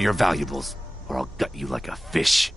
to your valuables, or I'll gut you like a fish.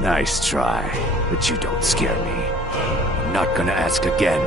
Nice try, but you don't scare me. I'm not gonna ask again.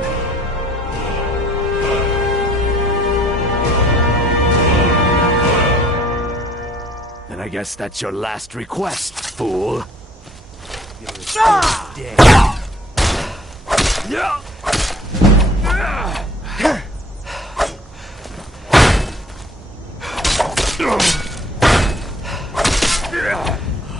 Then I guess that's your last request, fool.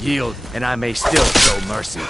Yield, and I may still show mercy.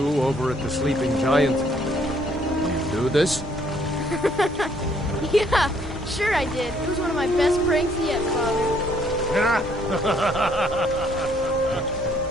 Over at the Sleeping Giant. You do this? Yeah, sure I did. It was one of my best pranks yet, Father.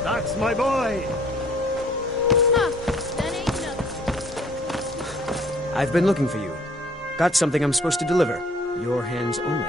That's my boy! Huh, that ain't nothing. I've been looking for you. Got something I'm supposed to deliver. Your hands only.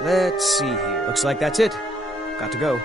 Let's see here. Looks like that's it. Got to go.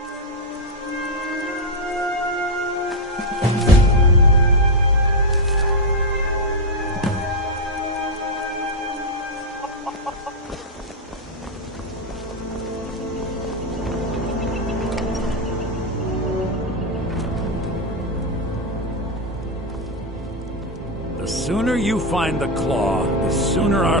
The sooner you find the claw, the sooner our...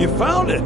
You found it!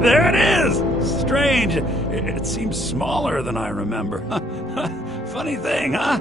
There it is! Strange. It seems smaller than I remember. Funny thing, huh?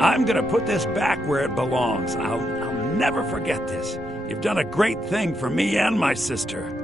I'm gonna put this back where it belongs. I'll never forget this. You've done a great thing for me and my sister.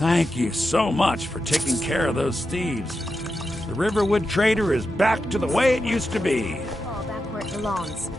Thank you so much for taking care of those thieves. The Riverwood Trader is back to the way it used to be. All back where it belongs.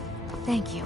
Thank you.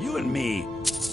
You and me,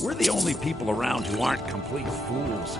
we're the only people around who aren't complete fools.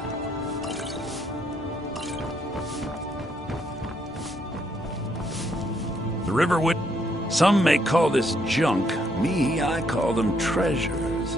The Riverwood, some may call this junk. Me, I call them treasures.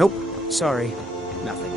Nope. Sorry. Nothing.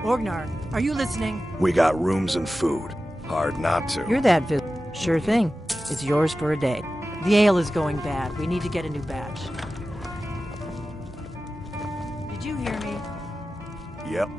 Orgnar, are you listening? We got rooms and food. Hard not to. You're that Sure thing. It's yours for a day. The ale is going bad. We need to get a new batch. Did you hear me? Yep.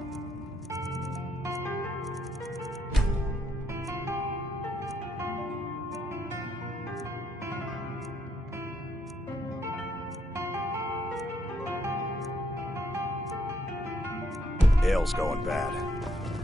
Ale's going bad.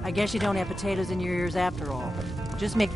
I guess you don't have potatoes in your ears after all. Just make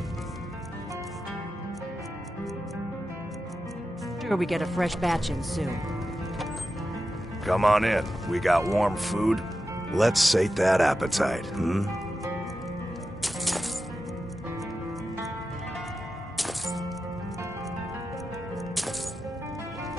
sure we get a fresh batch in soon. Come on in. We got warm food. Let's sate that appetite,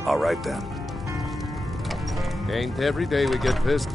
All right then. Ain't every day we get pissed.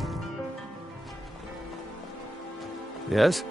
Yes?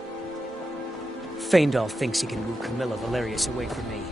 Faendal thinks he can woo Camilla Valerius away from me.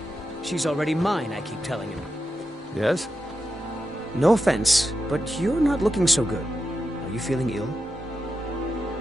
She's already mine, I keep telling him. Yes? No offense, but you're not looking so good. Are you feeling ill?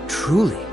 Truly?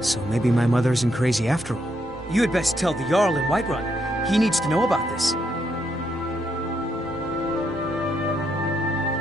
So maybe my mother isn't crazy after all. You had best tell the Jarl in Whiterun. He needs to know about this.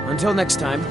Until next time.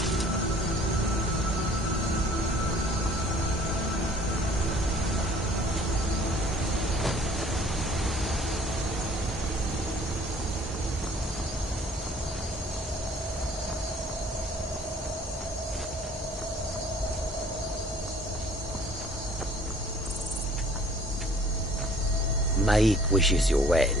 Maik wishes you well.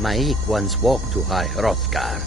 Maik once walked to High Hrothgar.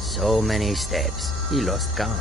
So many steps, he lost count.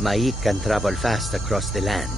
Maik can travel fast across the land.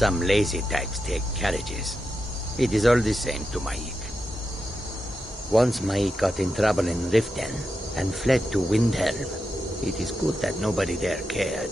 Some lazy types take carriages. It is all the same to Maik. Once Maik got in trouble in Riften and fled to Windhelm. It is good that nobody there cared.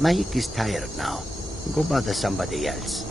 Maik is tired now. Go bother somebody else.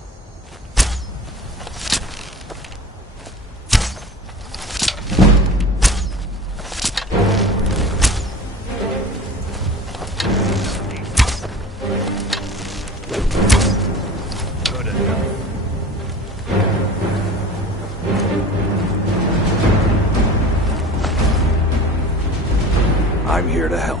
I'm here to help.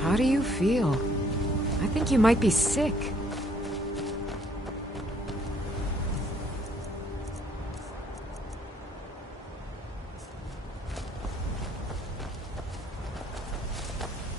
How do you feel? I think you might be sick.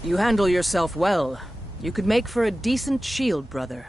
You handle yourself well. You could make for a decent shield, brother.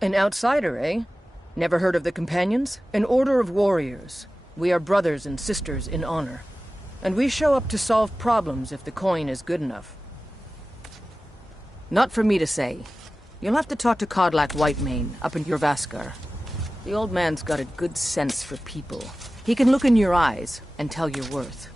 An outsider, eh? Never heard of the Companions? An order of warriors. We are brothers and sisters in honor. And we show up to solve problems if the coin is good enough. Not for me to say. You'll have to talk to Kodlak Whitemane up in Jorvaskar. The old man's got a good sense for people. He can look in your eyes and tell your worth.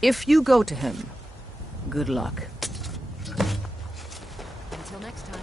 If you go to him, good luck. Until next time.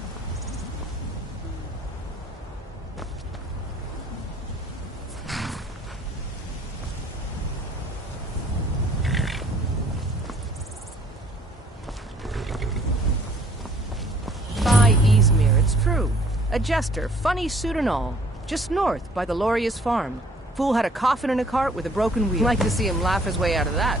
By Izmir, it's true. A jester, funny suit and all. Just north, by the Loria's farm. Fool had a coffin in a cart with a broken wheel. Like to see him laugh his way out of that.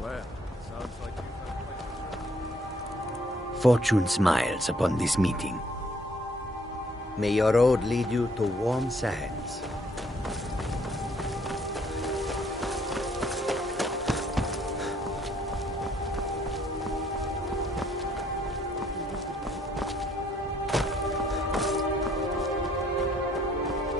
Well, sounds like you found Fortune smiles upon this meeting. May your road lead you to warm sands.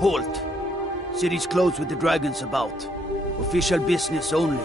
Halt! City's closed with the dragons about. Official business only.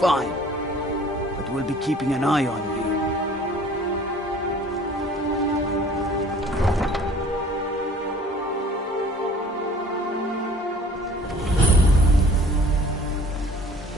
Fine. But we'll be keeping an eye on you.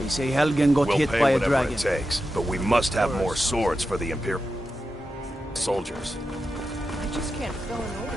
They say Helgen got hit by a dragon. We'll pay whatever it takes, but we must have more swords for the Imperial soldiers. I just can't fill an order.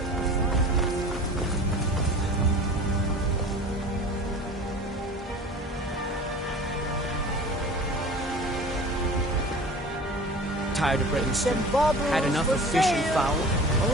Tired of bread and stew? Had enough of fish and fowl?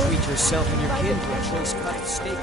Treat yourself and your kin to a choice cut of steak.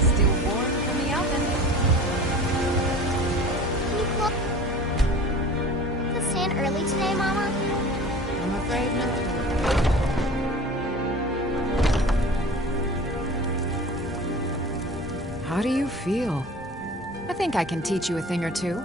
Still warm from the oven. The stand early today, Mama? I'm afraid not. How do you feel? I think I can teach you a thing or two.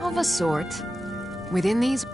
Of a sort. Within these...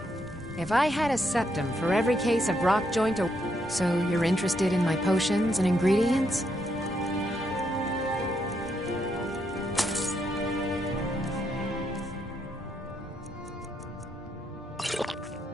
If I had a septum for every case of rock joint or... So you're interested in my potions and ingredients?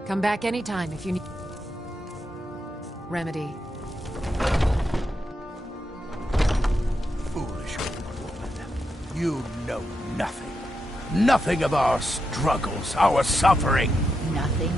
Come back anytime if you need... Remedy. Foolish old woman. You know nothing. Nothing of our struggles, our suffering. Nothing?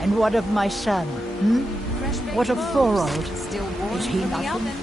And what of my son, What of Thorold? Still warm Is he from the nothing? oven.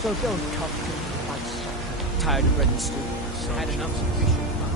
So don't talk to me about son. Tired of bread and stew? Had enough of fish and fowl?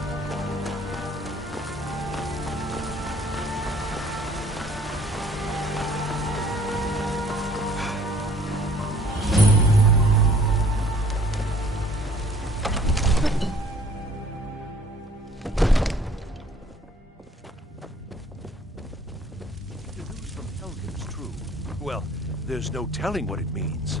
Well, there's no telling what it means.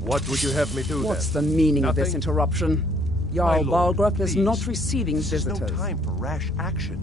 What would you have me do What's then? the meaning of this Nothing? interruption? Jarl Balgrup is not receiving This is visitors. no time for rash action.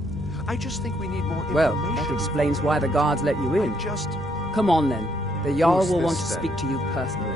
I just think we need more Well, information. that explains why the guards let you in. Just... Come on then. The Jarl Who's will this, want to then? speak to you personally.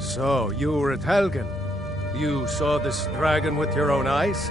So, you were at Helgen. You saw this dragon with your own eyes?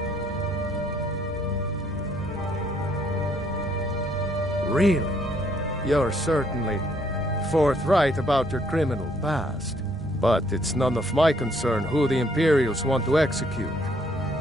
Really? You're certainly forthright about your criminal past. But it's none of my concern who the Imperials want to execute,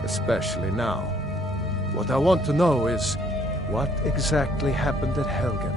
especially now. What I want to know is, what exactly happened at Helgen?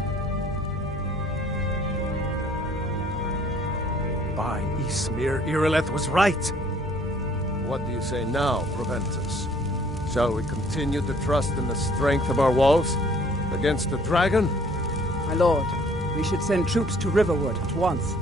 By Ysmir, Irileth was right. What do you say now, Proventus? Shall we continue to trust in the strength of our walls against the dragon? My lord, we should send troops to Riverwood at once.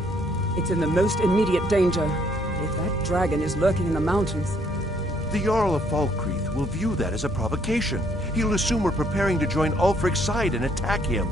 It's in the most immediate danger. If that dragon is lurking in the mountains... The Jarl of Falkreath will view that as a provocation. He'll assume we're preparing to join Ulfric's side and attack him.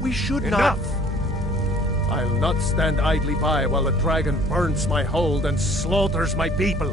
We should not... Enough! I'll not stand idly by while the dragon burns my hold and slaughters my people.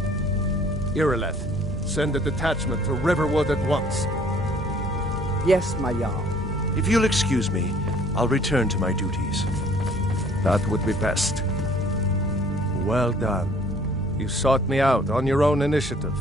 Irileth, send a detachment to Riverwood at once. Yes, my Jarl. If you'll excuse me, I'll return to my duties. That would be best. Well done. You sought me out on your own initiative.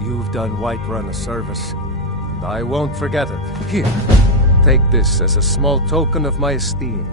You've done Whiterun a service, and I won't forget it. Here, take this as a small token of my esteem.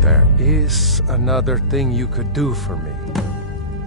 There is another thing you could do for me.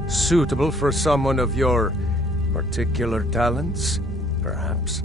Suitable for someone of your particular talents, perhaps.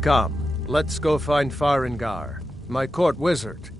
Come, let's go find Farengar, my court wizard.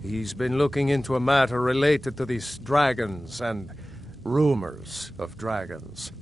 He's been looking into a matter related to these dragons and rumors of dragons.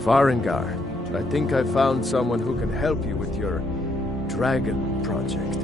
Farengar, I think I found someone who can help you with your dragon project.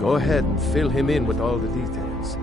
Go ahead and fill him in with all the details.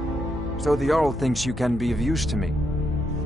So the Jarl thinks you can be of use to me.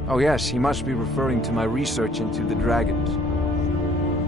Oh yes, he must be referring to my research into the dragons.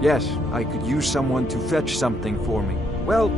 Yes, I could use someone to fetch something for me. Well,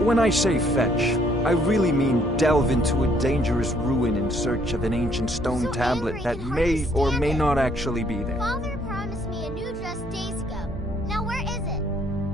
when I say fetch, I really mean delve into a dangerous ruin in search of an ancient stone tablet that may or may not actually be there. Father promised me a new dress days ago. Now where is it?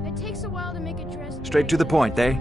It takes a while to make a dress. Straight to the point, eh?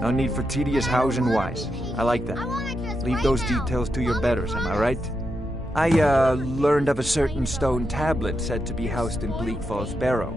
No need for tedious hows and whys. I like that. Leave those details to your betters, am I right? I, learned of a certain stone tablet said to be housed in Bleak Falls Barrow.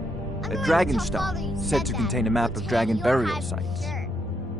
A dragon stone, said to contain a map of dragon burial sites.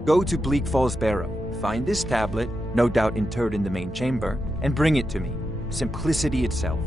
Go to Bleak Falls Barrow, find this tablet, no doubt interred in the main chamber, and bring it to me. Simplicity itself.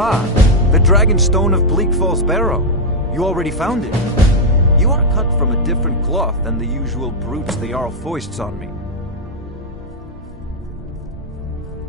Ah, the Dragon Stone of Bleak Falls Barrow. You already found it. You are cut from a different cloth than the usual brutes the Jarl foists on me.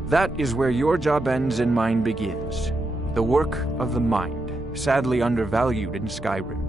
That is where your job ends and mine begins. The work of the mind, sadly undervalued in Skyrim.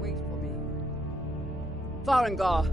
Wait for me. Farengar!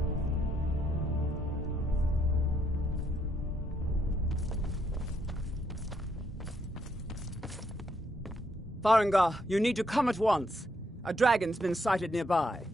Farengar, you need to come at once. A dragon's been sighted nearby.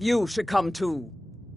You should come too.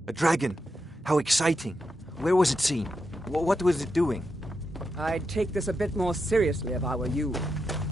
A dragon? How exciting. Where was it seen? What was it doing? I'd take this a bit more seriously if I were you.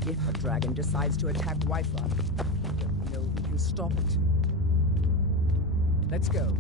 If a dragon decides to attack Whiterun, I don't know who can stop it. Let's go.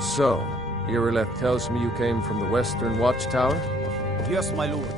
So, Irileth tells me you came from the Western Watchtower? Yes, my lord.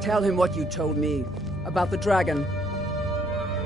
Tell him what you told me about the dragon.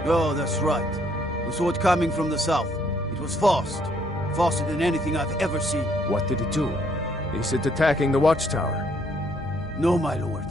Oh, that's right. We saw it coming from the south. It was fast. Faster than anything I've ever seen. What did it do? Is it attacking the Watchtower? No, my lord.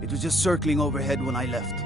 It was just circling overhead when I left.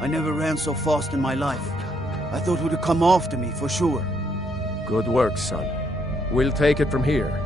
I never ran so fast in my life. I thought it would have come after me, for sure. Good work, son. We'll take it from here.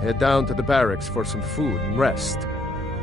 Head down to the barracks for some food and rest.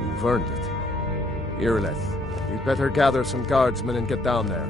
You've earned it. Irileth, you'd better gather some guardsmen and get down there.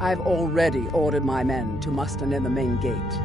I've already ordered my men to muster near the main gate.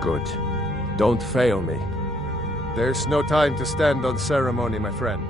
Good. Don't fail me. There's no time to stand on ceremony, my friend.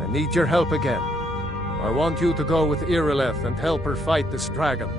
I need your help again. I want you to go with Irileth and help her fight this dragon.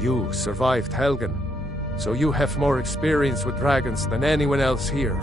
You survived Helgen, so you have more experience with dragons than anyone else here.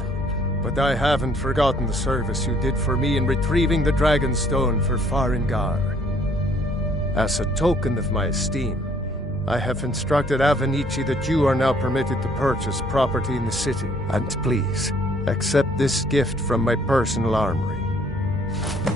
But I haven't forgotten the service you did for me in retrieving the Dragon Stone for Farengar. As a token of my esteem, I have instructed Avenici that you are now permitted to purchase property in the city. And please, accept this gift from my personal armory.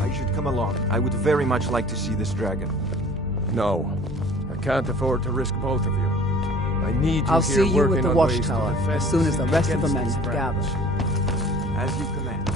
I should come along. I would very much like to see this dragon. No, I can't afford to risk both of you. I need you I'll here see you working at the on ways to watchtower defend as soon as the rest of the men against have these gathered. dragons. As you command.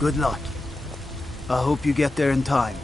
Good luck. I hope you get there in time.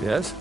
Yes?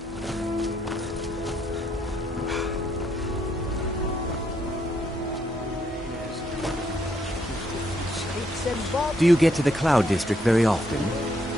Do you get to the Cloud District very often?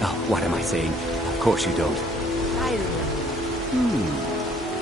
Oh, what am I saying? Of course you don't.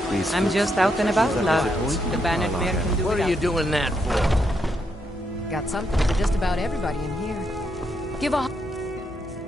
Please. I'm just out and about, lad. The Bannered Mare can do What are you doing that for? Got something for just about everybody in here. Give a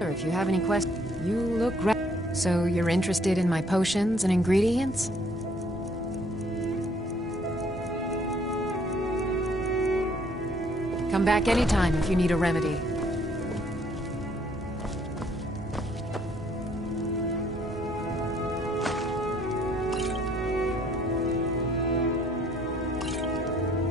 if you have any questions. You look right. So you're interested in my potions and ingredients? Come back anytime if you need a remedy.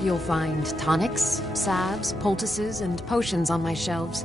You'll find tonics, salves, poultices, and potions on my shelves.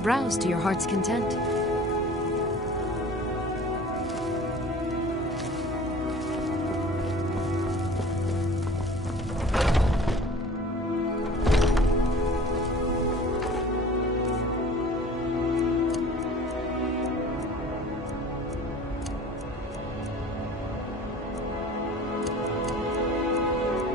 Browse to your heart's content.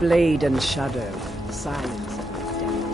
Blade and shadow, silence and death.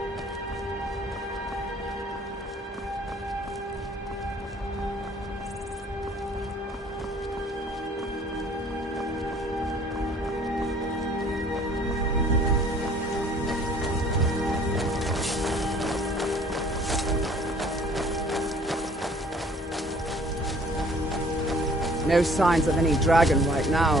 No signs of any dragon right now,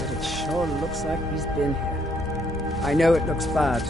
but it sure looks like he's been here. I know it looks bad.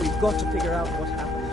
We've got to figure out what happened.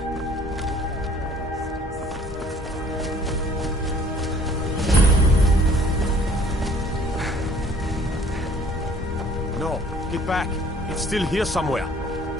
No, get back. It's still here somewhere.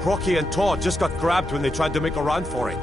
Crocky and Todd just got grabbed when they tried to make a run for it.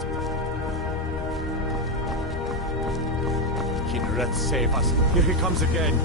Kindred, save us. Here he comes again.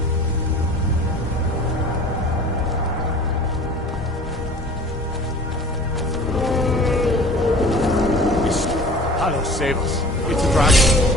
Hallow, save us. It's a dragon.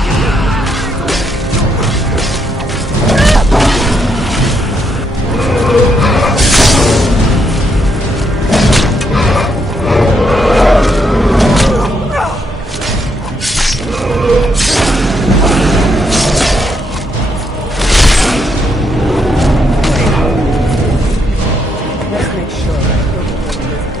Just make sure I don't know what it is.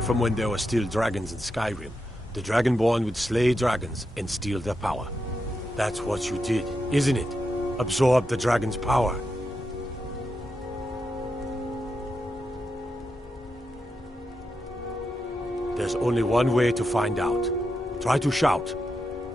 From when there were still dragons in Skyrim, the Dragonborn would slay dragons and steal their power. That's what you did, isn't it? Absorb the dragon's power. There's only one way to find out. Try to shout.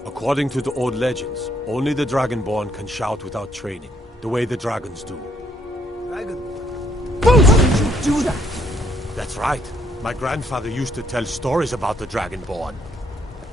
According to the old legends, only the Dragonborn can shout without training, the way the dragons do. Dragonborn? How did you do that? That's right. My grandfather used to tell stories about the Dragonborn.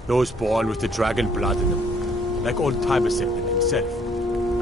Those born with the dragon blood in them, like old Tiber Septim himself.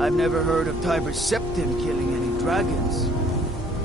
I've never heard of Tiber Septim killing any dragons.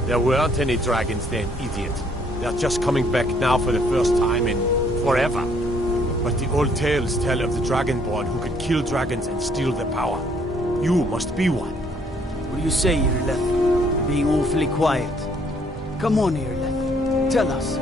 There weren't any dragons then, idiot. They're just coming back now for the first time in forever. But the old tales tell of the Dragonborn who could kill dragons and steal their power. You must be one. What do you say, Irleth? You're being awfully quiet. Come on, Irleth. Tell us.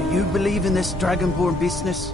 Do you believe in this Dragonborn business?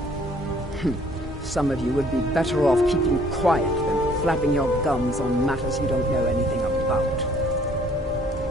Some of you would be better off keeping quiet than flapping your gums on matters you don't know anything about.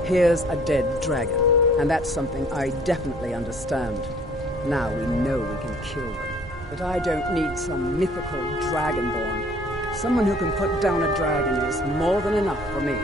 Here's a dead dragon, and that's something I definitely understand. Now we know we can kill them. But I don't need some mythical Dragonborn. Someone who can put down a dragon is more than enough for me.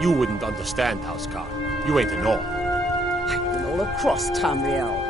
You wouldn't understand, Housecar. You ain't a Norn. I've been all across Tamriel.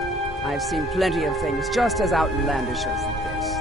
I've seen plenty of things just as outlandish as this.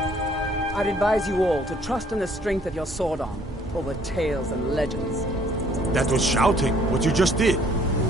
I'd advise you all to trust in the strength of your sword arm, over tales and legends. That was shouting, what you just did.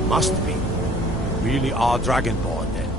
Must be. You really are Dragonborn, then.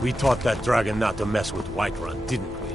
We taught that dragon not to mess with Whiterun, didn't we?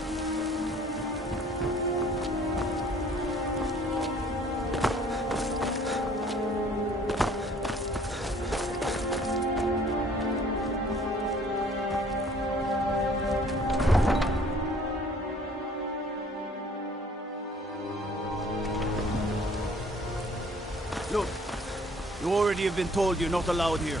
You already have been told you're not allowed here.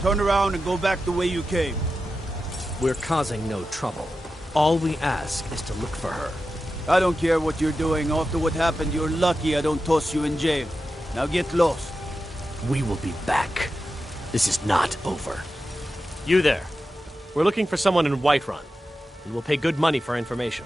Turn around and go back the way you came. We're causing no trouble. All we ask is to look for her. I don't care what you're doing. After what happened, you're lucky I don't toss you in jail. Now get lost. We will be back. This is not over. You there. We're looking for someone in Whiterun. We will pay good money for information.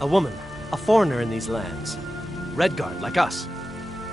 A woman, a foreigner in these lands. Redguard, like us.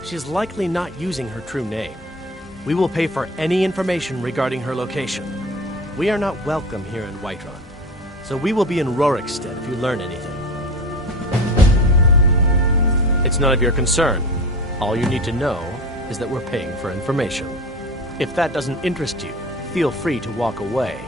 She's likely not using her true name. We will pay for any information regarding her location. We are not welcome here in Whiterun, so we will be in Rorikstead if you learn anything. It's none of your concern. All you need to know is that we're paying for information. If that doesn't interest you, feel free to walk away.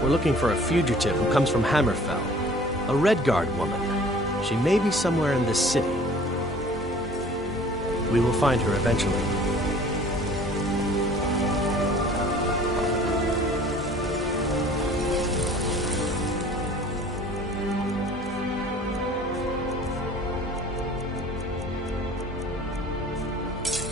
We're looking for a fugitive who comes from Hammerfell. A Redguard woman. She may be somewhere in this city. We will find her eventually.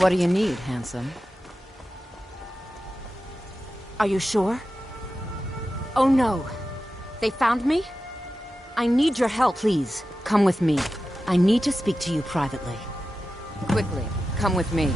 What do you need, handsome? Are you sure? Oh no. They found me? I need your help. Please, come with me. I need to speak to you privately. Quickly, come with me.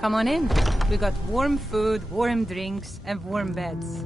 Come on in. We got warm food, warm drinks, and warm beds.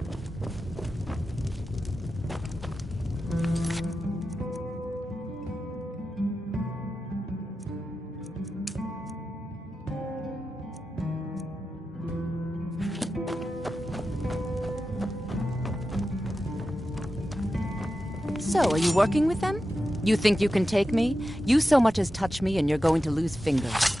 So, are you working with them? You think you can take me? You so much as touch me and you're going to lose fingers.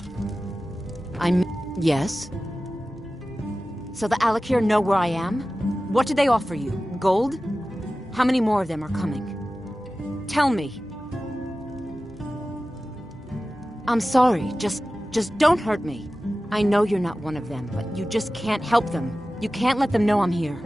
Yes? So the Alakir know where I am? What did they offer you? Gold? How many more of them are coming? Tell me. I'm sorry, just don't hurt me. I know you're not one of them, but you just can't help them. You can't let them know I'm here.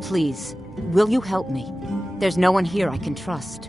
Please, will you help me? There's no one here I can trust.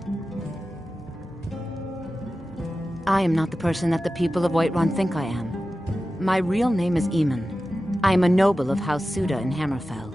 I am not the person that the people of Whiterun think I am. My real name is Eamon. I am a noble of House Suda in Hammerfell.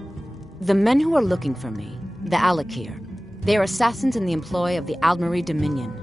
The men who are looking for me, the Alakir, they are assassins in the employ of the Aldmeri Dominion.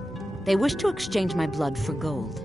They wish to exchange my blood for gold.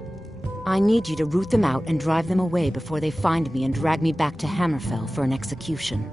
I need you to root them out and drive them away before they find me and drag me back to Hammerfell for an execution.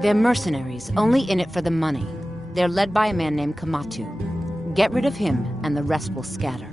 They're mercenaries, only in it for the money. They're led by a man named Kamatu. Get rid of him, and the rest will scatter.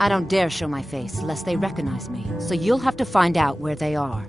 I don't dare show my face, lest they recognize me, so you'll have to find out where they are.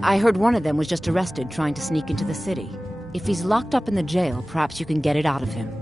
I heard one of them was just arrested trying to sneak into the city. If he's locked up in the jail, perhaps you can get it out of him.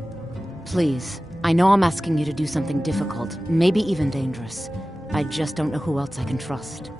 Please, I know I'm asking you to do something difficult, maybe even dangerous. I just don't know who else I can trust.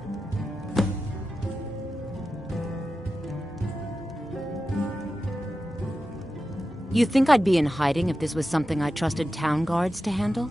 You think I'd be in hiding if this was something I trusted town guards to handle?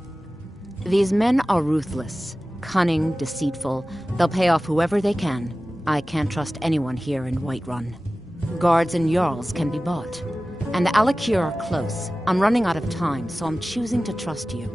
These men are ruthless, cunning, deceitful. They'll pay off whoever they can. I can't trust anyone here in Whiterun. Guards and Jarls can be bought. And the Alakir are close. I'm running out of time, so I'm choosing to trust you.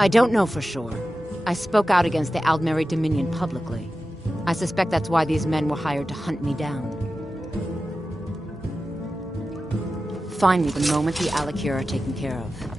I don't know for sure. I spoke out against the Aldmeri Dominion publicly. I suspect that's why these men were hired to hunt me down. Find me the moment the Alakir are taken care of.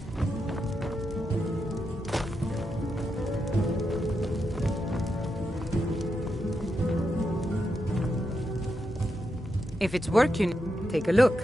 If it's work, you take a look.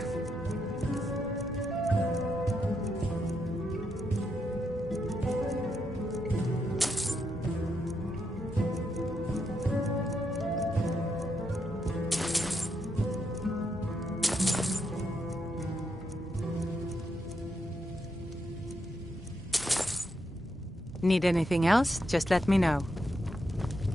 Need anything else? Just let me know.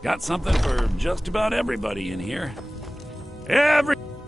Got something for just about everybody in here.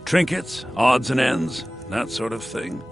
Trinkets, odds and ends, that sort of thing.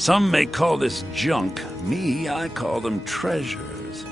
Some may call this junk. Me, I call them treasures.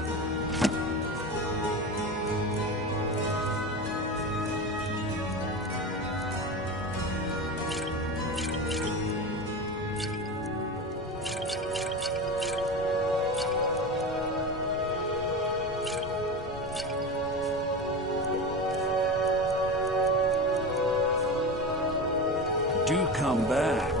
Do come back.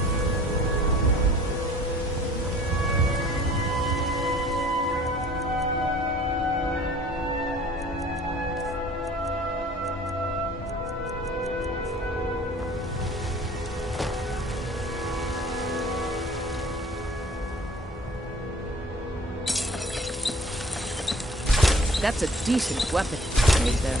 That's a decent weapon made there.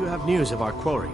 you have news of our quarry.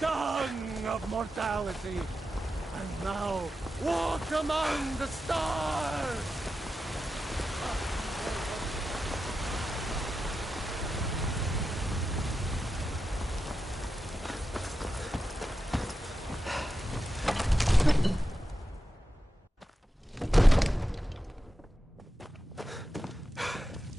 Dung of mortality, and now walk among the stars!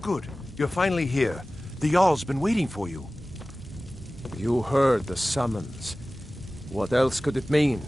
Good. You're finally here. The Jarl's been waiting for you. You heard the summons. What else could it mean?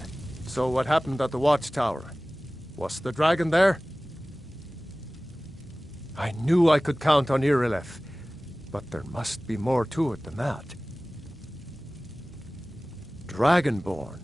So what happened at the watchtower? Was the dragon there? I knew I could count on Irileth, but there must be more to it than that. Dragonborn?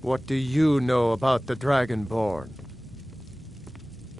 What do you know about the Dragonborn?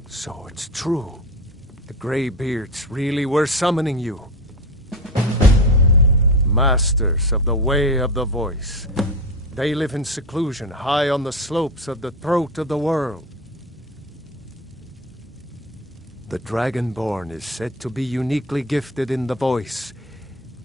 So it's true. The Greybeards really were summoning you. Masters of the Way of the Voice. They live in seclusion high on the slopes of the throat of the world. The Dragonborn is said to be uniquely gifted in the voice,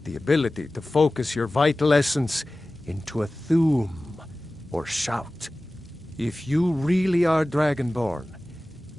the ability to focus your vital essence into a thume or shout. If you really are Dragonborn,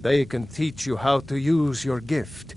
they can teach you how to use your gift.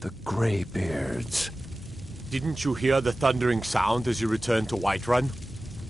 The Greybeards. Didn't you hear the thundering sound as you returned to Whiterun?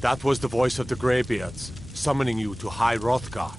That was the voice of the Greybeards, summoning you to High Hrothgar.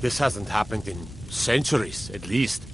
This hasn't happened in centuries, at least.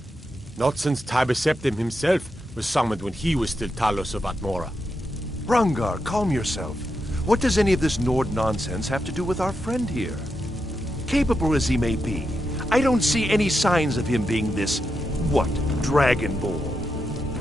Not since Tiber Septim himself was summoned when he was still Talos of Atmora. Rungar, calm yourself. What does any of this Nord nonsense have to do with our friend here? Capable as he may be, I don't see any signs of him being this, Dragonborn.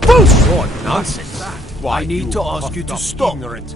What nonsense! Why, I need to ask you to stop. Ignorant.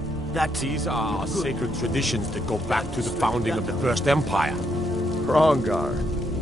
These are our good. sacred traditions that go back to the founding of the First Empire. Hrongar,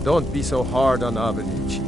don't be so hard on Avenici.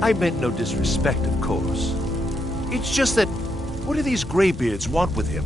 I meant no disrespect, of course. It's just that, what do these Greybeards want with him?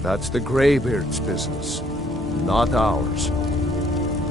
That's the Greybeards' business, not ours.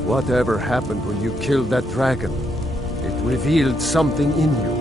Whatever happened when you killed that dragon, it revealed something in you,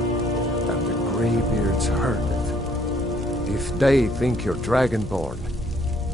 and the Greybeards heard it. If they think you're Dragonborn,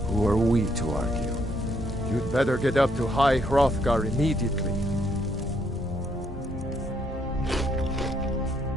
who are we to argue? You'd better get up to High Hrothgar immediately.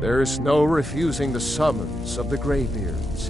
There's no refusing the summons of the Greybeards.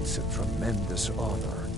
It's a tremendous honor.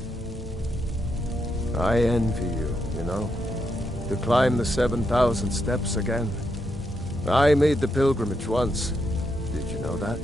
I envy you, you know, to climb the 7,000 steps again. I made the pilgrimage once. Did you know that?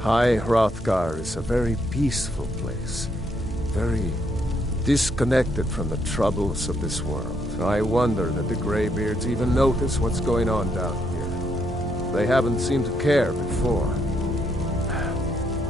High Hrothgar is a very peaceful place. Very disconnected from the troubles of this world. I wonder that the Greybeards even notice what's going on down here. They haven't seemed to care before.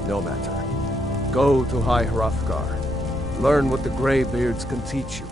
No matter. Go to High Hrothgar. Learn what the Greybeards can teach you.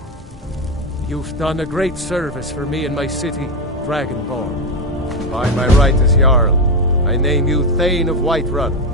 You've done a great service for me and my city, Dragonborn. By my right as Jarl, I name you Thane of Whiterun.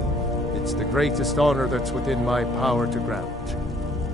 It's the greatest honor that's within my power to grant.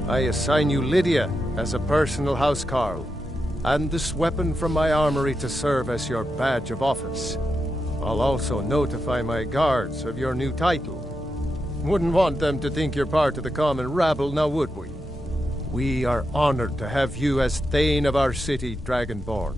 I assign you Lydia as a personal housecarl, and this weapon from my armory to serve as your badge of office. I'll also notify my guards of your new title. Wouldn't want them to think you're part of the common rabble, now would we? We are honored to have you as Thane of our city, Dragonborn.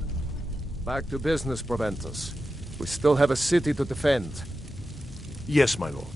Back to business, Proventus. We still have a city to defend. Yes, my lord.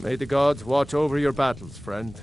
May the gods watch over your battles, friend.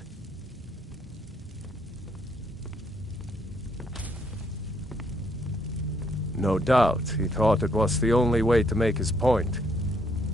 No doubt, he thought it was the only way to make his point.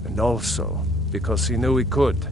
And also, because he knew he could.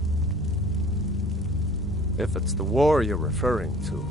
If it's the war you're referring to,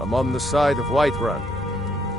I'm on the side of Whiterun.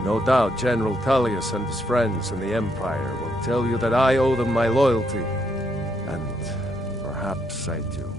No doubt General Tullius and his friends in the Empire will tell you that I owe them my loyalty. And perhaps I do.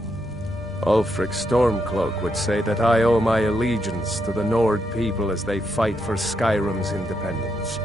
Ulfric Stormcloak would say that I owe my allegiance to the Nord people as they fight for Skyrim's independence.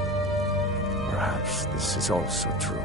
Perhaps this is also true.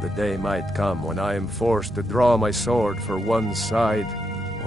The day might come when I am forced to draw my sword for one side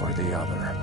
or the other.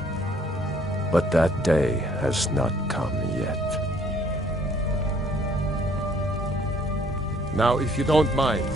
But that day has not come yet. Now, if you don't mind,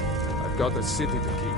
I've got a city to keep.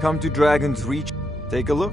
Come to Dragon's Reach, take a look.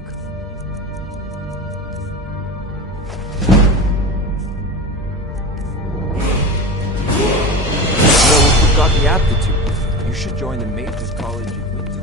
You've got the aptitude. You should join the Mages College in Winter.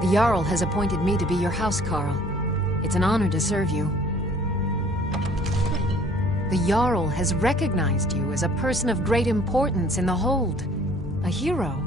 The Jarl has appointed me to be your housecarl. It's an honor to serve you. The Jarl has recognized you as a person of great importance in the Hold. A hero.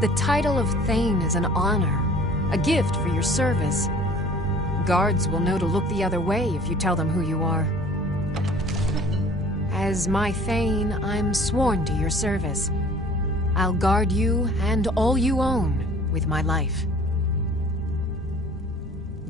The title of Thane is an honor, a gift for your service. Guards will know to look the other way if you tell them who you are. As my Thane, I'm sworn to your service. I'll guard you and all you own with my life.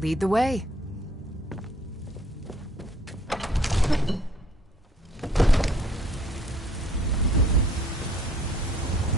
Lead the way.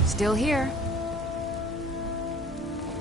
Still here.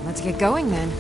Let's get going then.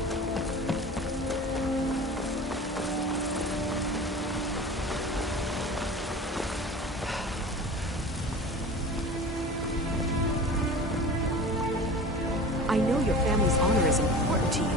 I know your family's honor is important to you,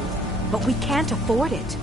but we can't afford it.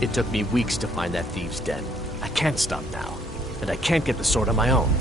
It took me weeks to find that thieves' den. I can't stop now, and I can't get the sword on my own.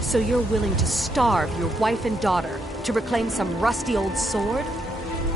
So you're willing to starve your wife and daughter to reclaim some rusty old sword?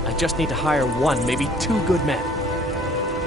I just need to hire one, maybe two good men.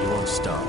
You won't starve.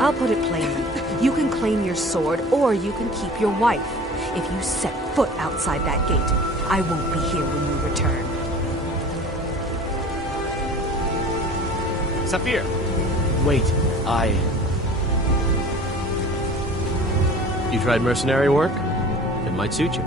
I'll put it plainly. You can claim your sword, or you can keep your wife. If you set foot outside that gate, I won't be here when you return. Saphir! Wait, You tried mercenary work? It might suit you.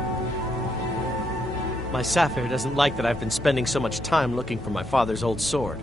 My Saphir doesn't like that I've been spending so much time looking for my father's old sword.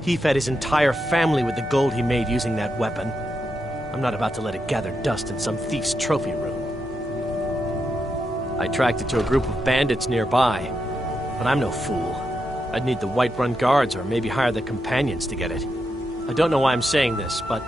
He fed his entire family with the gold he made using that weapon. I'm not about to let it gather dust in some thief's trophy room. I tracked it to a group of bandits nearby, but I'm no fool. I'd need the Whiterun guards or maybe hire the companions to get it. I don't know why I'm saying this, but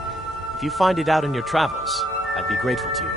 if you find it out in your travels, I'd be grateful to you.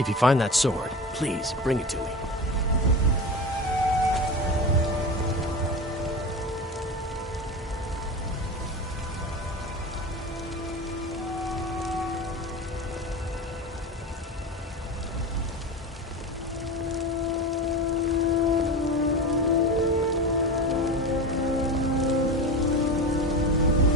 If you find that sword, please bring it to me.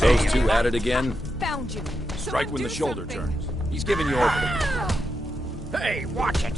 Those two at it again? Found you. Strike when the shoulder turns. He's giving you over. Hey, watch it!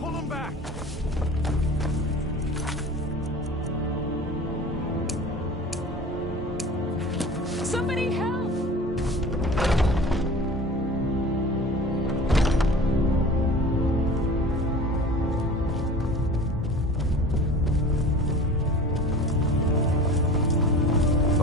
Pull him back! Somebody help!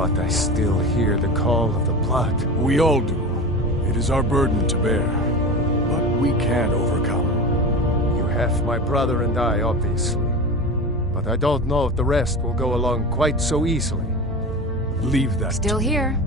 but I still hear the call of the blood. We all do. It is our burden to bear, but we can overcome. You have my brother and I, obviously. But I don't know if the rest will go along quite so easily. Leave that. Still here.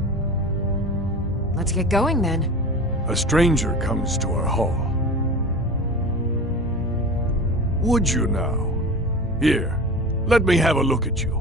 Let's get going then. A stranger comes to our hall. Would you now? Here, let me have a look at you.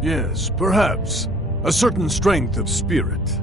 Yes, perhaps. A certain strength of spirit.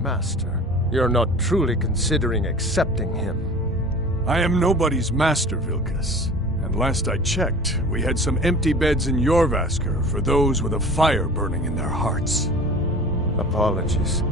Master, you're not truly considering accepting him. I am nobody's master, Vilkas. And last I checked, we had some empty beds in Jorvaskr for those with a fire burning in their hearts. Apologies.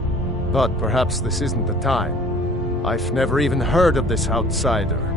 But perhaps this isn't the time. I've never even heard of this outsider.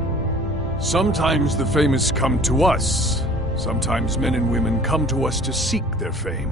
Sometimes the famous come to us. Sometimes men and women come to us to seek their fame.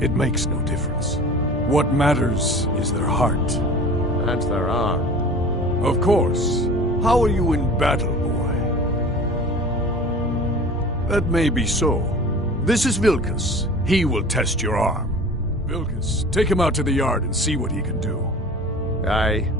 It makes no difference. What matters is their heart. And their arm. Of course. How are you in battle, boy? That may be so. This is Vilkas. He will test your arm. Vilkas, take him out to the yard and see what he can do. Aye.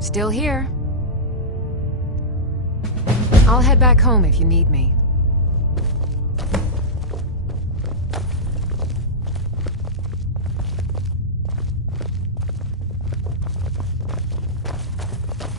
Still here. I'll head back home if you need me.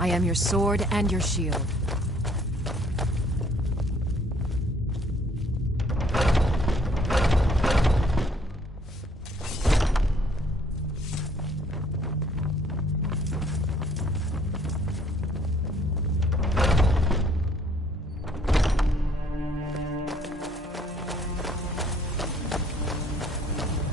I am your sword and your shield.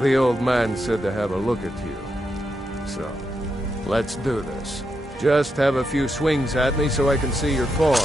The old man said to have a look at you. So, let's do this. Just have a few swings at me so I can see your form.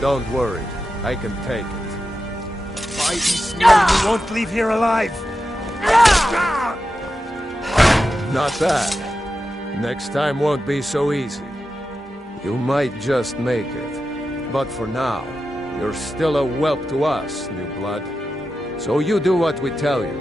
Don't worry, I can take it. If I smell you won't leave here alive! Not that. Next time won't be so easy. You might just make it. But for now, you're still a whelp to us, new blood. So you do what we tell you.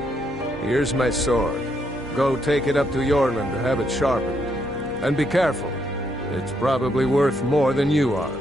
Here's my sword. Go take it up to Jorland to have it sharpened. And be careful. It's probably worth more than you are.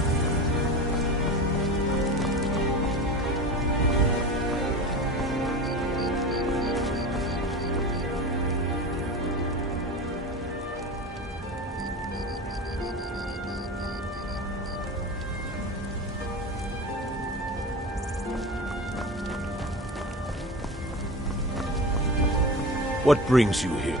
What brings you here?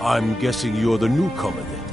I'm guessing you're the newcomer then.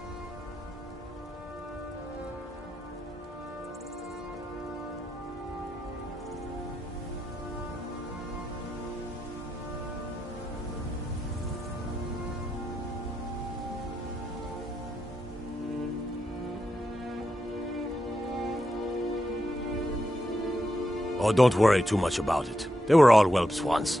Oh, don't worry too much about it. They were all whelps once.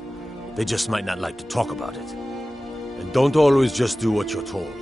They just might not like to talk about it. And don't always just do what you're told.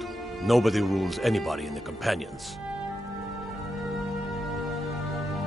Nobody rules anybody in the companions.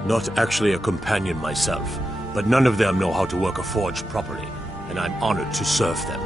Not actually a companion myself, but none of them know how to work a forge properly, and I'm honored to serve them.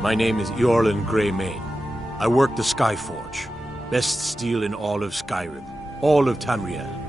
My name is Eorlin Greymane. I work the Skyforge. Best steel in all of Skyrim. All of Tamriel.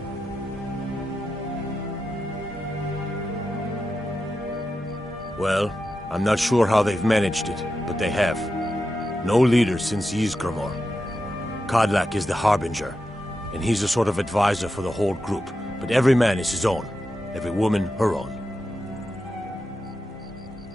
Well, I'm not sure how they've managed it, but they have. No leader since Ysgramor. Kodlak is the Harbinger, and he's a sort of advisor for the whole group, but every man is his own. Every woman her own.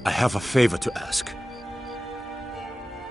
I have a favor to ask.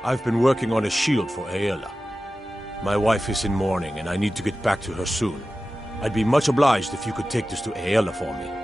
I've been working on a shield for Aela. My wife is in mourning, and I need to get back to her soon. I'd be much obliged if you could take this to Aela for me.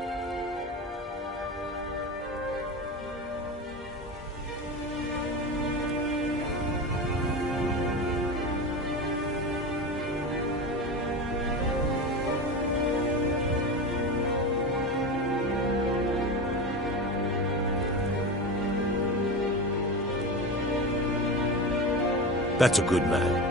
That's a good man.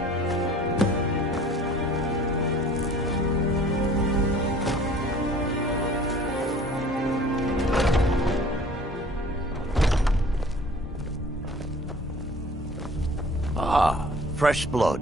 Ah, fresh blood.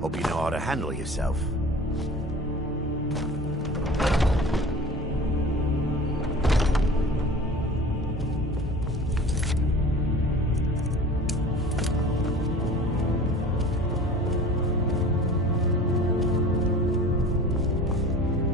Hope you know how to handle yourself.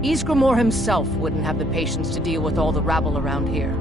Ysgramor himself wouldn't have the patience to deal with all the rabble around here.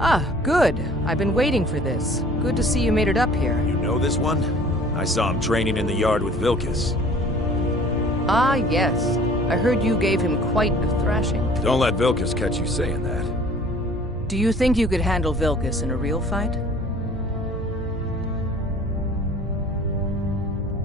Ah, good. I've been waiting for this. Good to see you made it up here. You know this one? I saw him training in the yard with Vilkas. Ah, yes. I heard you gave him quite a thrashing. Don't let Vilkas catch you saying that. Do you think you could handle Vilkas in a real fight?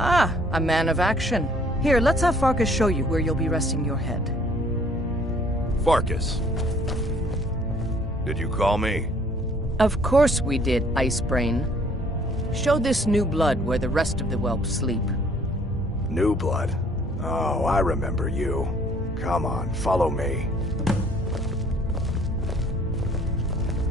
Ah, a man of action. Here, let's have Farkas show you where you'll be resting your head. Farkas. Did you call me? Of course we did, Icebrain. Show this new blood where the rest of the whelps sleep. New blood? Oh, I remember you. Come on, follow me.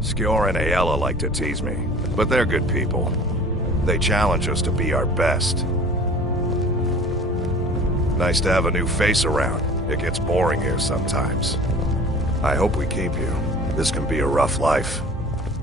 Skjor and Aella like to tease me, but they're good people. They challenge us to be our best. Nice to have a new face around. It gets boring here sometimes. I hope we keep you. This can be a rough life.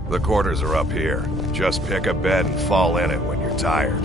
The quarters are up here. Just pick a bed and fall in it when you're tired.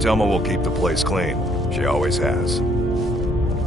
Tilma will keep the place clean. She always has.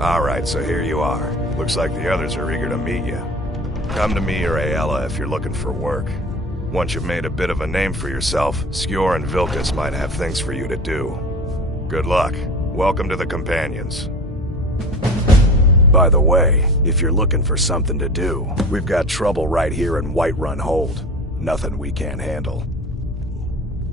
Alright, so here you are. Looks like the others are eager to meet you. Come to me or Aella if you're looking for work. Once you've made a bit of a name for yourself, Skjor and Vilkas might have things for you to do. Good luck. Welcome to the Companions. By the way, if you're looking for something to do, we've got trouble right here in Whiterun Hold. Nothing we can't handle.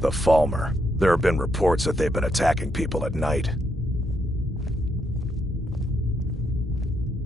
The Falmer. There have been reports that they've been attacking people at night.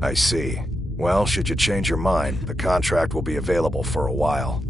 I see. Well, should you change your mind, the contract will be available for a while.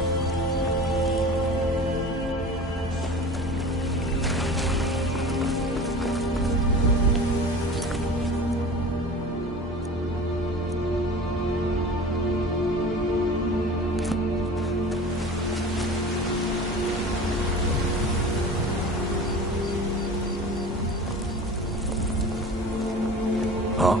Huh?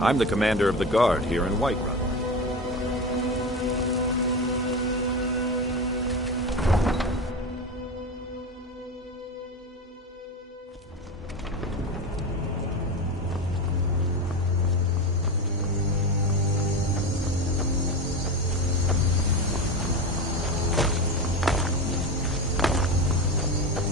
I'm the commander of the guard here in Whiterun.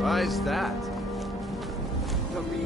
Why's that?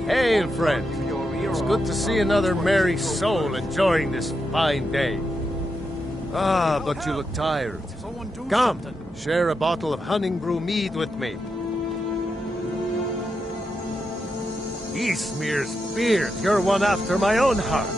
Hail, friend. It's good to see another merry soul enjoying this fine day. Ah, but you look tired. Come, share a bottle of honey brew mead with me. Eastmere's beard, you're one after my own heart.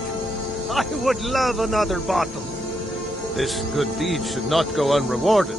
I would love another bottle. This good deed should not go unrewarded.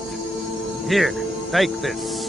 Here, take this.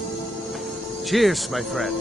Cheers, my friend.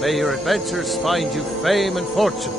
May your adventures find you fame and fortune.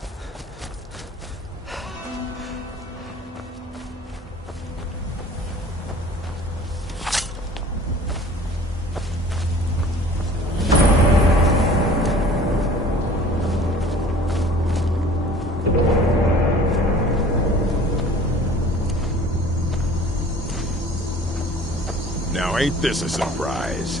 ain't this a surprise?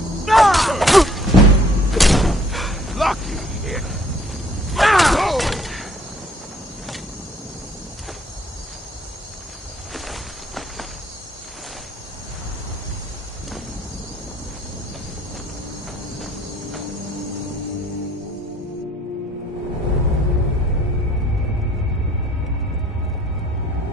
Lucky hit.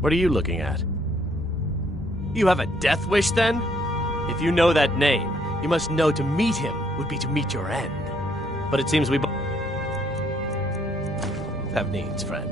What are you looking at? You have a death wish, then? If you know that name, you must know to meet him would be to meet your end. But it seems we both have needs, friend.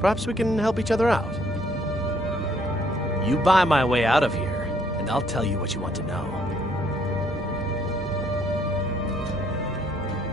Perhaps we can help each other out. You buy my way out of here, and I'll tell you what you want to know.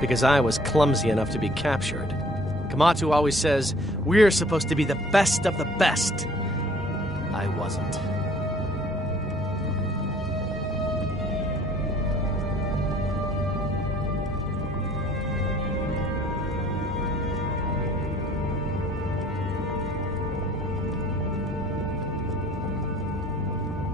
Because I was clumsy enough to be captured. Kamatu always says, we're supposed to be the best of the best. I wasn't.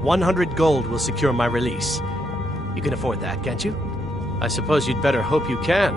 $100 gold will secure my release. You can afford that, can't you? I suppose you'd better hope you can,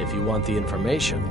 if you want the information.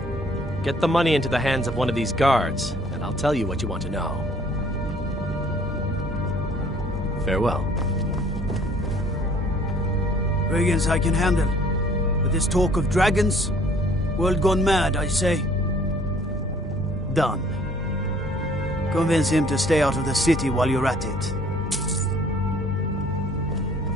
Get the money into the hands of one of these guards, and I'll tell you what you want to know. Farewell. Brigands I can handle. But this talk of dragons? World gone mad, I say. Done. Convince him to stay out of the city while you're at it.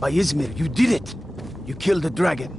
By Izmir, you did it! You killed the dragon.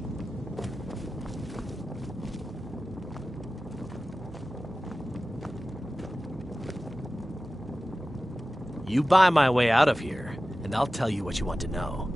You buy my way out of here, and I'll tell you what you want to know.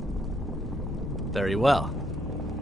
Very well.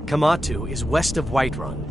Kamatu is west of Whiterun.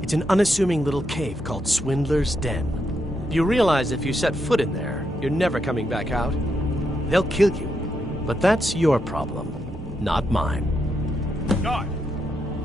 It's an unassuming little cave called Swindler's Den. You realize if you set foot in there, you're never coming back out. They'll kill you, but that's your problem. Not mine. Guard!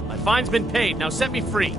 My fine's been paid, now set me free!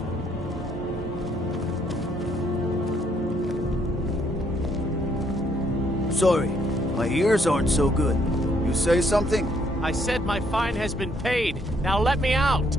Sorry, my ears aren't so good. You say something? I said my fine has been paid, now let me out!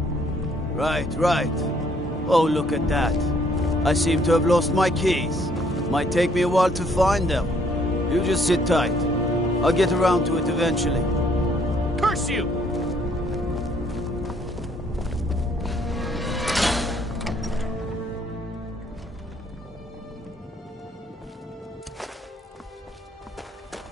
Right. Oh, look at that. I seem to have lost my keys. Might take me a while to find them. You just sit tight. I'll get around to it eventually. Curse you!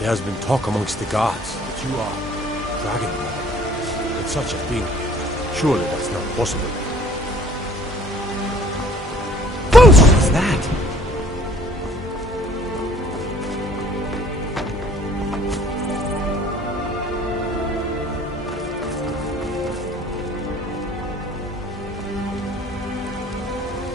There has been talk amongst the gods that you are Dragonborn. But such a thing, surely that's not possible. What is that?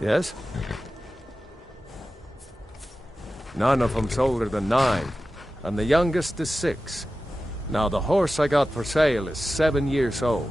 Yes? None of them's older than 9, and the youngest is 6. Now, the horse I got for sale is 7 years old,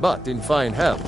but in fine health.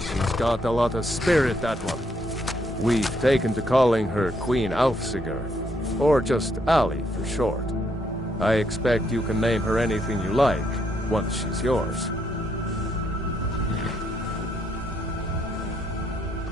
She's got a lot of spirit, that one. We've taken to calling her Queen Alfsiger, or just Ali for short. I expect you can name her anything you like, once she's yours.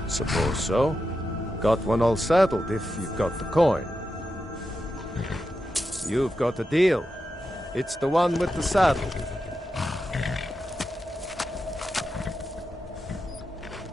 Suppose so. Got one all saddled if you've got the coin. You've got a deal. It's the one with the saddle.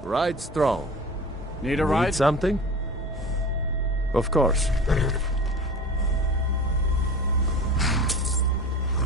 Ride strong. Need a ride? Need something? Of course.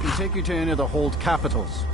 Can take you to any of the hold capitals.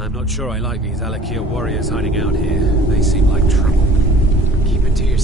I'm not sure I like these Alakir warriors hiding out here. They seem like trouble.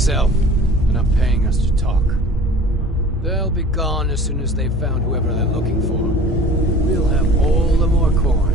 yourself. They're not paying us to talk. They'll be gone as soon as they've found whoever they're looking for. We'll have all the more corn.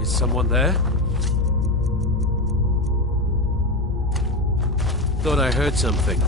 Is someone there? Thought I heard something.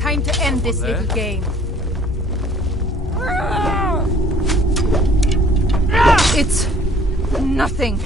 Time to end this little game. It's nothing.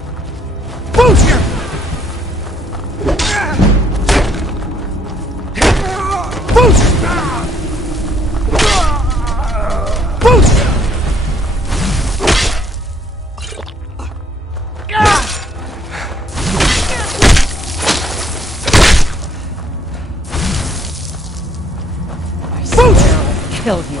Kill you.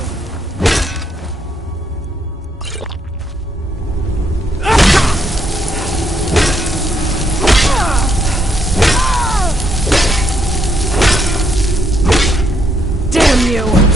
Damn you!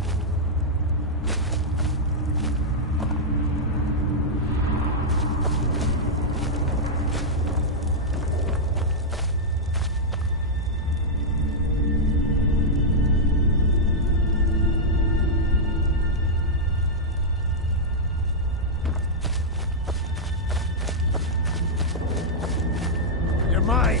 Mine.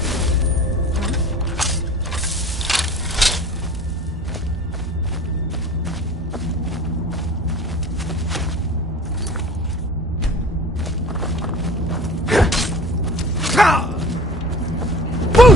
Boom!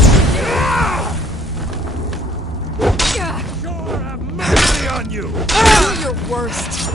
you! Do your worst.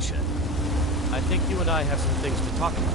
Bloodshed. I think you and I have some things to talk about.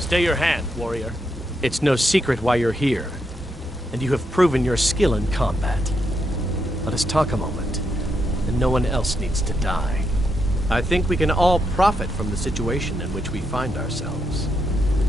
Stay your hand, warrior. It's no secret why you're here, and you have proven your skill in combat. Let us talk a moment, and no one else needs to die. I think we can all profit from the situation in which we find ourselves.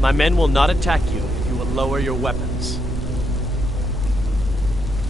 My men will not attack you if you will lower your weapons.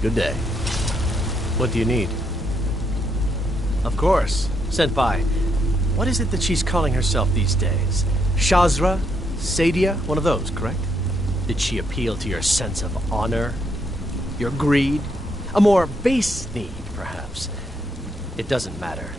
Good day. What do you need? Of course. Senpai, what is it that she's calling herself these days? Shazra? Sadia? One of those, correct? Did she appeal to your sense of honor? Your greed? A more base need, perhaps? It doesn't matter.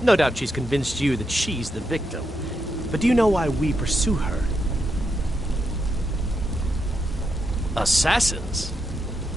No doubt she's convinced you that she's the victim. But do you know why we pursue her? Assassins?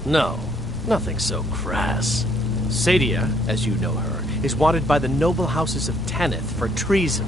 No. Nothing so crass. Sadia, as you know her, is wanted by the noble houses of Tanith for treason.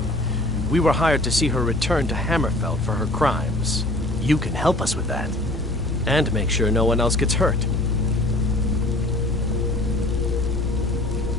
We were hired to see her return to Hammerfell for her crimes. You can help us with that. And make sure no one else gets hurt.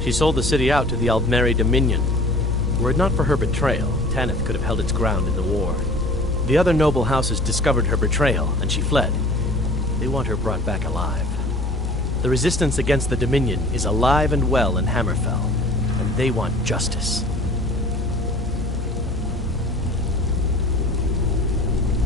She sold the city out to the Aldmeri Dominion. Were it not for her betrayal, Tanith could have held its ground in the war. The other noble houses discovered her betrayal, and she fled. They want her brought back alive. The resistance against the Dominion is alive and well in Hammerfell, and they want justice.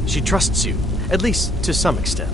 She trusts you, at least to some extent.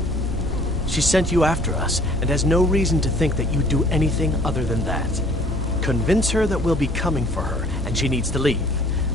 She sent you after us, and has no reason to think that you'd do anything other than that. Convince her that we'll be coming for her, and she needs to leave.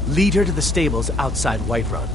Lead her to the stables outside Whiterun.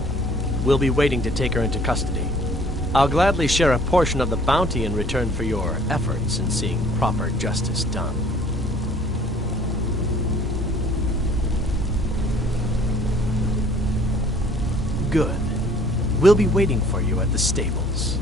We'll be waiting to take her into custody. I'll gladly share a portion of the bounty in return for your efforts in seeing proper justice done. Good. We'll be waiting for you at the stables.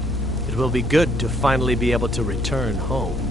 It will be good to finally be able to return home.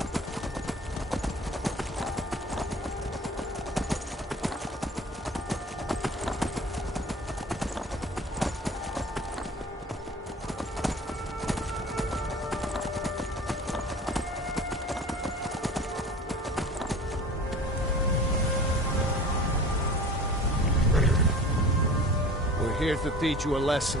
We're here to teach you a lesson.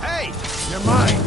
Hey! You're mine!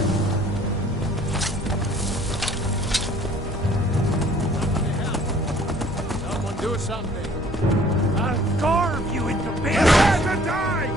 Someone do something. I'll carve you into bits! Prepare to die!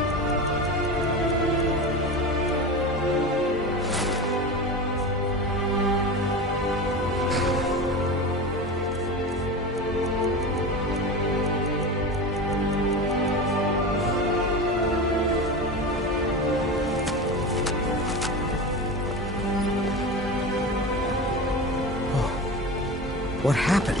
What happened?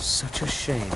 Such a shame.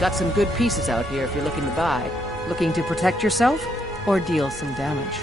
Got some good pieces out here if you're looking to buy. Looking to protect yourself or deal some damage?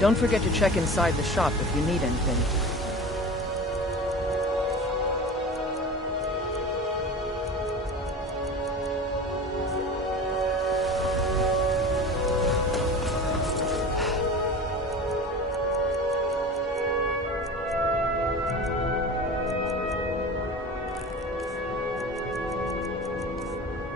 Don't forget to check inside the shop if you need anything.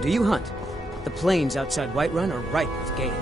Do you hunt? The plains outside Whiterun are ripe with game.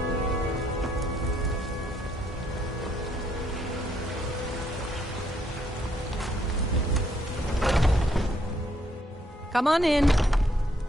Come on in.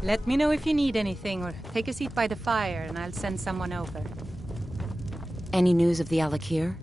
Let me know if you need anything, or take a seat by the fire and I'll send someone over. Any news of the Alakir?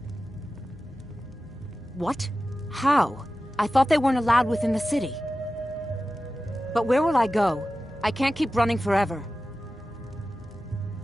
What? How? I thought they weren't allowed within the city. But where will I go? I can't keep running forever.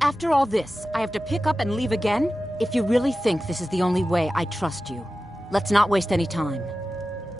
After all this, I have to pick up and leave again? If you really think this is the only way, I trust you. Let's not waste any time.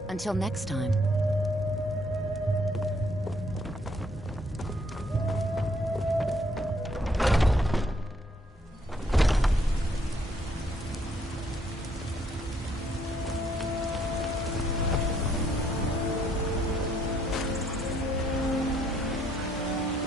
Until next time.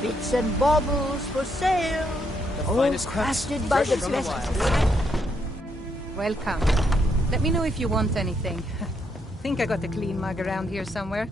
Bits and baubles for sale. All crafted by the best. Welcome. Let me know if you want anything. Think I got a clean mug around here somewhere.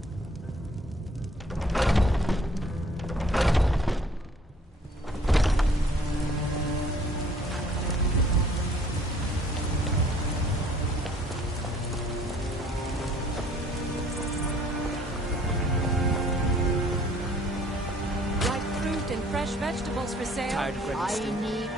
Fresh vegetables for sale. Tired of red stew.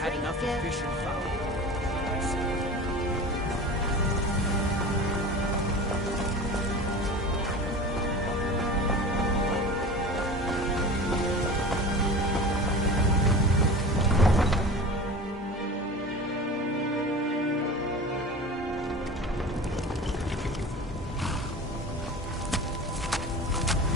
Had enough of fish and fowl.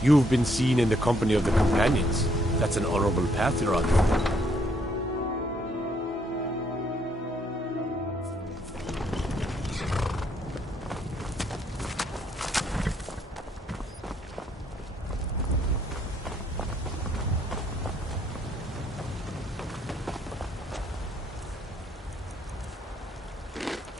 You've been seen in the company of the companions. That's an honorable path you're on.